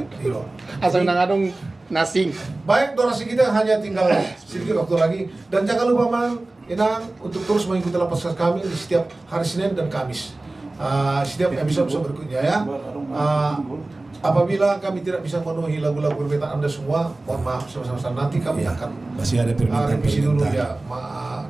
Asal na nga dong nasing. Baik, donasi kita hanya tinggal sedikit waktu lagi. Dan jangan lupa Mang Inang untuk terus mengikuti podcast kami di setiap hari Senin dan Kamis. Setiap episode berikutnya ya. Apabila kami tidak bisa memenuhi lagu-lagu permintaan Anda semua, mohon maaf sama-sama. Nanti kami akan Masih ada revisi dulu permintaan. ya.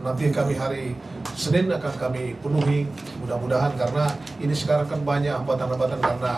Nanti kami hari Senin akan kami penuhi mudah-mudahan karena ini sekarang kan banyak hambatan-hambatan karena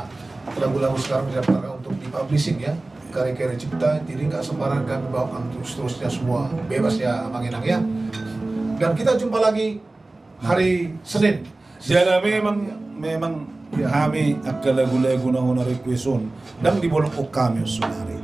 lagu-lagu sekarang didaftarkan untuk dipublishing ya. Karya-karya cipta, jadi nggak sembarang kami bawakan seterusnya semua bebas ya Bang Inang ya. Dan kita jumpa lagi hari Senin. Jadi memang Ya. kami akan lagu-lagu na una requestion dan dibolong ko kami sunari.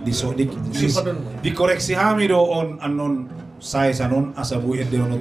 Dikoreksi kami doon anon saya sanon asabu ede ono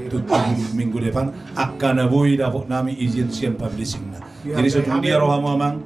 minggu depan akan nabuhi dapat nami izin siang publishing na. Ya, Jadi sudah dia roh mamang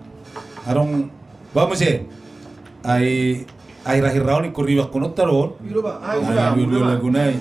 arong vamos ay akhir-akhir raw ni kuriwak kunot taron. Bilo ba? Ay lagu na.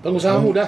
Pengusaha muda.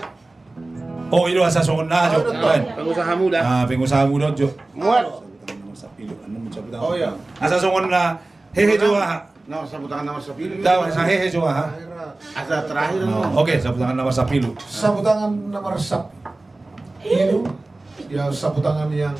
Oh, ilo asa songon na jo. Pengusaha muda. Pengusaha muda jo. Muat. Oh ya. Asa songon na hehe jo ha. Nah, sabutangan nama Sapilu. Daw sa hehe jo ha. Asa terakhir Oke, sabutangan nama Sapilu. Sabutangan nomor sap. Itu ya sabutangan yang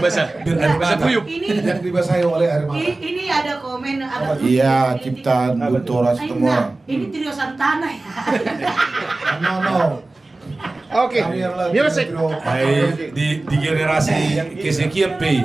basah. Basah puyuh. yang dibasahi oleh air mata. Ini ada komen agak Iya, ciptaan Guntora Situmorang. Ini trio Santana ya. No. Oke, music. Ay di generasi kesekian pe.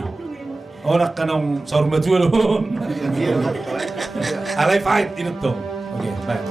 Orang kanong saur matua lo. Alay fight ini to. Oke, baik.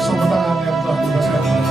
Sabutangan yang telah dibasahi oleh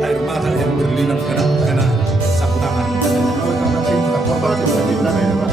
Air mata yang berlinang kena sabutangan. karena cinta korban yang berlinang ya Pak.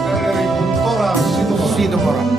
Dari Guntora Situmorang.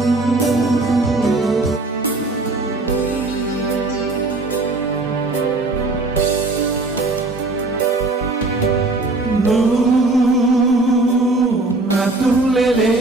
Ngatung lele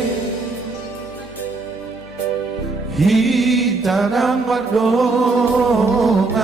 hitanang madongan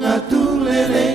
ngatung lele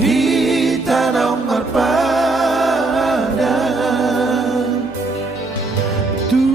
hitanang marpada tung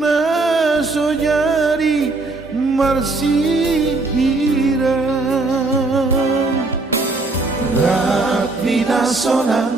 naso jari marsihira Rapi nasona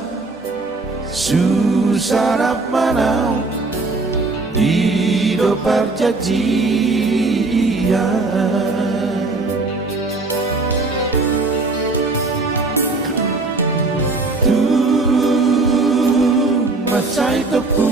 susarap manau Ido perjanjian Masay tepu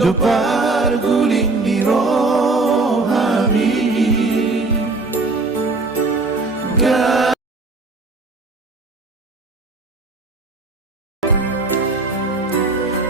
do parguling di rohami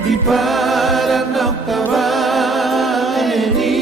di paranang kabaini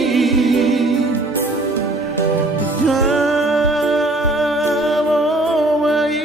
Jawai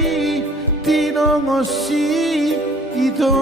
tinongosi ito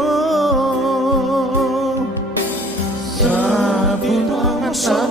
Sabun masa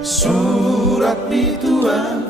surat bituan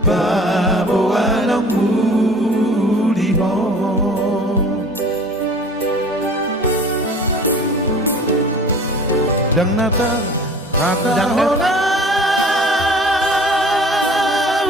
Babawa ng muli mo Dang natang kakahonaw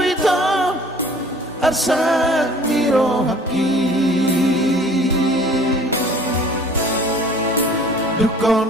ito Asat miro haki Dukon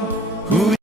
hu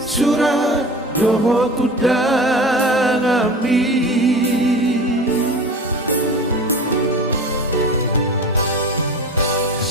surat doho tudang amin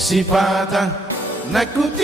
sipata nakutipu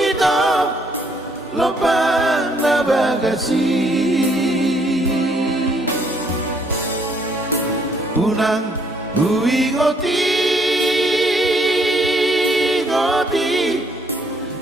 kita lopang na bagasi unang huingoti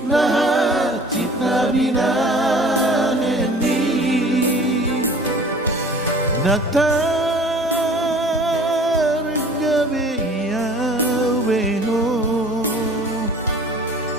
nahacit na binaneni naktar gabi yaweho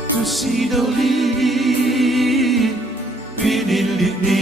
tu sidoli pinilit ni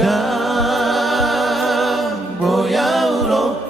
dan boyaulo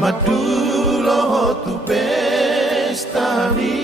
madulo tu pestani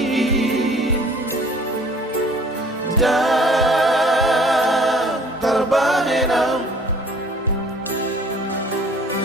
dan terbanenam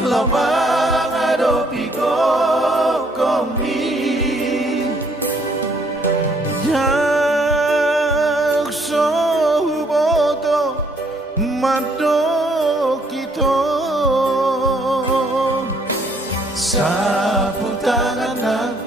lawang adopiko komi Mado kito sapu tangan na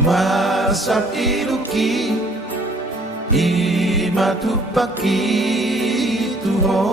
masap iluki imatupaki tuho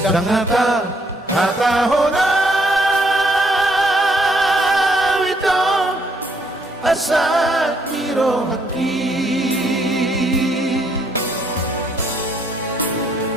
dangata hata hona asat miro haki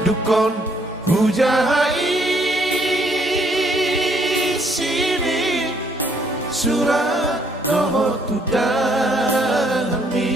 dukon hujahai sini surat doho tudami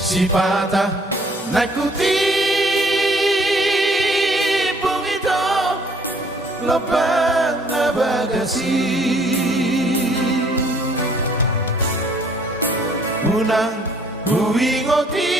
sipata naikuti lopang na bagasi unang huingoti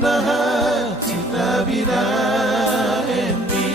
nahacit na binaeni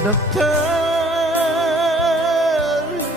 daktar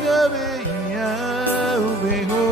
gabi yaweho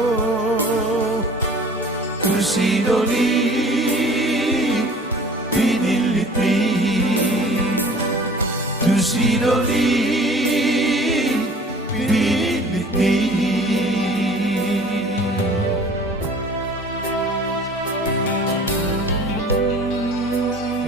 tusidoli Sidoli pilit ni.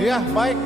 Iya, baik.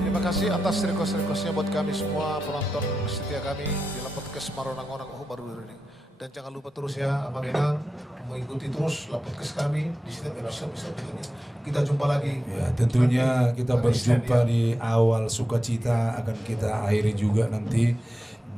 Terima kasih atas request-requestnya buat kami semua penonton setia kami di podcast Maronang-Onang baru ini. Dan jangan lupa terus ya, Abang Enang mengikuti terus podcast kami di setiap episode ini. Kita jumpa lagi. Ya, tentunya kita berjumpa di awal sukacita, akan kita akhiri juga nanti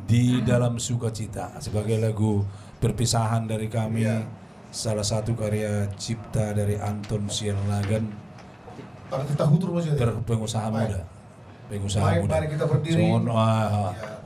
di dalam sukacita sebagai lagu perpisahan dari kami. Ya. Salah satu karya cipta dari Anton Sialagan, pengusaha muda. Pengusaha muda. Mari kita berdiri.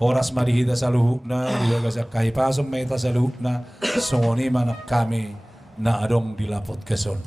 Horas mari kita saluhukna, juga kasi kai pasong may tasaluhukna, songoni manak kami na adong dilapot keson.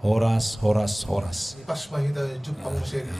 Horas. Pas kita jumpa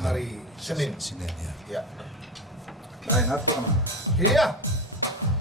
hari Senin. Senin ya. Ya. Lain aku aman. Iya.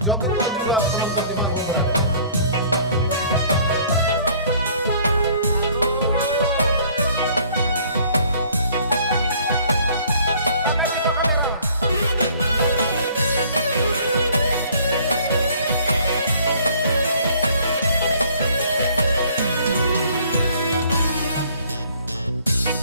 Joget juga penonton di mana berada.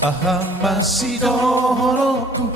Ahamasi doroku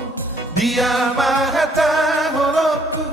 dia mahata horoku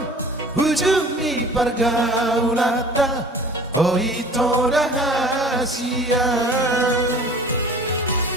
ujungi pergaulata oh itu rahasia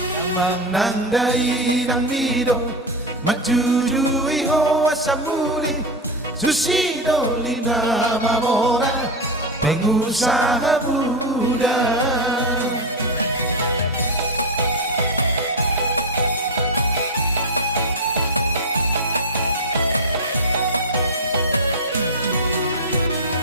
yang menandai nang mido Majujui hoa samuli Susido lina mamora Pengusaha muda.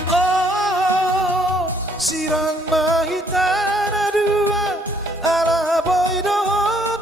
Oh, sirang mahitana dua ala boido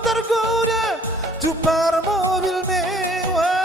tergoda tupar mobil mewah.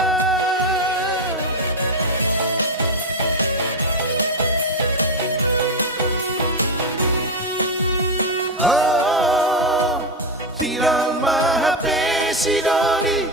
Oh, tiral mahape sidoni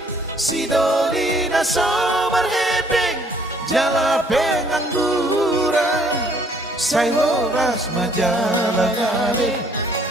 na somar hepeng jala pengangguran say horas majala gale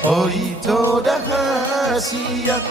o ito dahasiat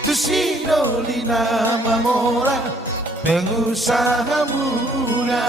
tu sidoni na mamora pengusaha muna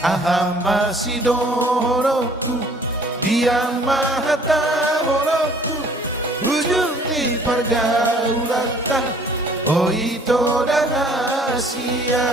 ahama sidoroku dia maha tahoroku ujung di pergaulatan oh itu rahasia.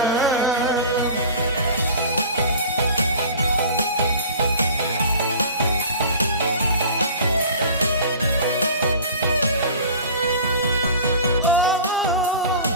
Oh,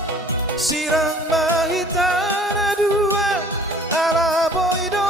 sirang mahitana dua ala boido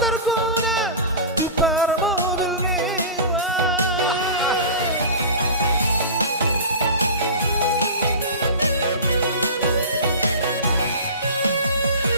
tergoda tupar mobil mewah.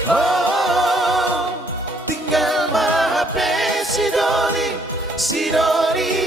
Oh, tinggal mahape sidoni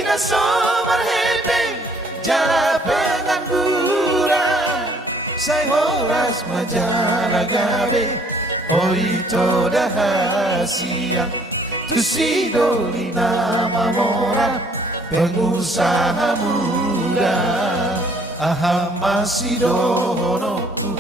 na somar hepeng jala pengangguran say horas majala gabe oh ito dahasiang tu sidoni na mamora pengusaha muda ahama sidonoku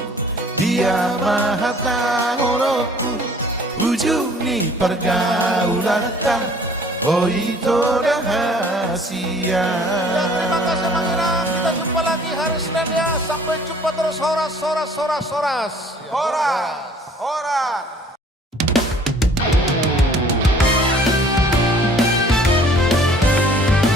dia maha tahoroku ujung ni pergaulatan oh itu rahasia. Terima kasih Mang Irang. Kita jumpa lagi hari Senin ya. Sampai jumpa terus horas. Horas.